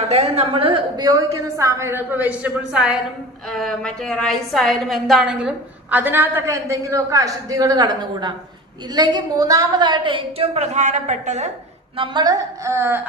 അതായത് നമ്മൾ ഉപയോഗിക്കുന്ന സാമഗ്രികൾ ഇപ്പൊ വെജിറ്റബിൾസ് ആയാലും മറ്റേ റൈസ് ആയാലും എന്താണെങ്കിലും അതിനകത്തൊക്കെ എന്തെങ്കിലുമൊക്കെ അശുദ്ധികൾ കടന്നുകൂടാം. ഇല്ലെങ്കിൽ മൂന്നാമതായിട്ട് ഏറ്റവും പ്രധാനപ്പെട്ടത്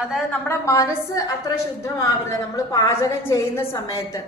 അതായത് നമ്മുടെ മനസ്സ് അത്ര ശുദ്ധമാവില്ല. നമ്മൾ പാചകം ചെയ്യുന്ന സമയത്ത്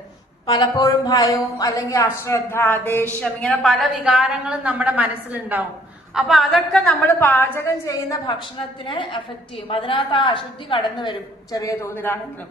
പലപ്പോഴും ഭയവും അല്ലെങ്കിൽ അശ്രദ്ധ, ദേഷ്യം, ഇങ്ങനെ പല വികാരങ്ങളും നമ്മുടെ മനസ്സിലുണ്ടാവും. അപ്പൊ അതൊക്കെ നമ്മൾ പാചകം ചെയ്യുന്ന ഭക്ഷണത്തിനെ എഫക്ട് ചെയ്യും. അതിനകത്ത് ആ അശുദ്ധി കടന്നു വരും, ചെറിയ തോതിലാണെങ്കിലും.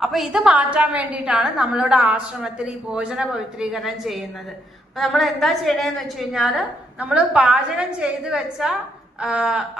അപ്പൊ ഇത് മാറ്റാൻ വേണ്ടിയിട്ടാണ് നമ്മളുടെ ആശ്രമത്തിൽ ഈ ഭോജന പവിത്രീകരണം ചെയ്യുന്നത്. അപ്പൊ നമ്മൾ എന്താ ചെയ്യണേന്ന് വെച്ച് കഴിഞ്ഞാല് നമ്മൾ പാചകം ചെയ്ത് വെച്ച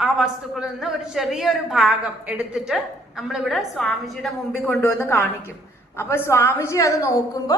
ആ വസ്തുക്കളിൽ നിന്ന് ഒരു ചെറിയൊരു ഭാഗം എടുത്തിട്ട് നമ്മളിവിടെ സ്വാമിജിയുടെ മുമ്പിൽ കൊണ്ടുവന്ന് കാണിക്കും. അപ്പൊ സ്വാമിജി അത് നോക്കുമ്പോ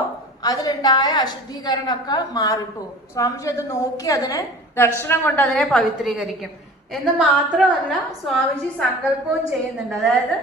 അതിലുണ്ടായ അശുദ്ധീകരണമൊക്കെ മാറിപ്പോവും. സ്വാമിജി അത് നോക്കി അതിനെ ദർശനം കൊണ്ട് അതിനെ പവിത്രീകരിക്കും. എന്ന് മാത്രമല്ല സ്വാമിജി സങ്കല്പവും ചെയ്യുന്നുണ്ട്. അതായത്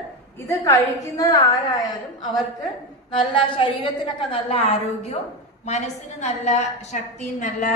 ഇത് കഴിക്കുന്നത് ആരായാലും അവർക്ക് നല്ല ശരീരത്തിനൊക്കെ നല്ല ആരോഗ്യവും മനസ്സിന് നല്ല ശക്തിയും നല്ല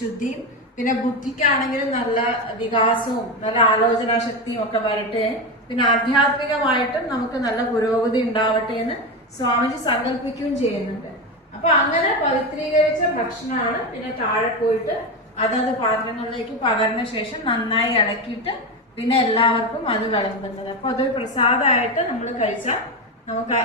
ശുദ്ധിയും പിന്നെ ബുദ്ധിക്കാണെങ്കിലും നല്ല വികാസവും നല്ല ആലോചനാ ശക്തിയും ഒക്കെ വരട്ടെ, പിന്നെ ആധ്യാത്മികമായിട്ടും നമുക്ക് നല്ല പുരോഗതി ഉണ്ടാവട്ടെ എന്ന് സ്വാമിജി സങ്കല്പിക്കുകയും ചെയ്യുന്നുണ്ട്. അപ്പൊ അങ്ങനെ പവിത്രീകരിച്ച ഭക്ഷണമാണ് പിന്നെ താഴെ പോയിട്ട് അതത് പാത്രങ്ങളിലേക്ക് പകർന്ന ശേഷം നന്നായി ഇളക്കിയിട്ട് പിന്നെ എല്ലാവർക്കും അത് വിളമ്പുന്നത്. അപ്പൊ അതൊരു പ്രസാദമായിട്ട് നമ്മൾ കഴിച്ചാൽ നമുക്ക്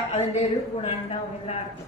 അതിന്റെ ഒരു ഗുണം ഉണ്ടാവും എല്ലാവർക്കും.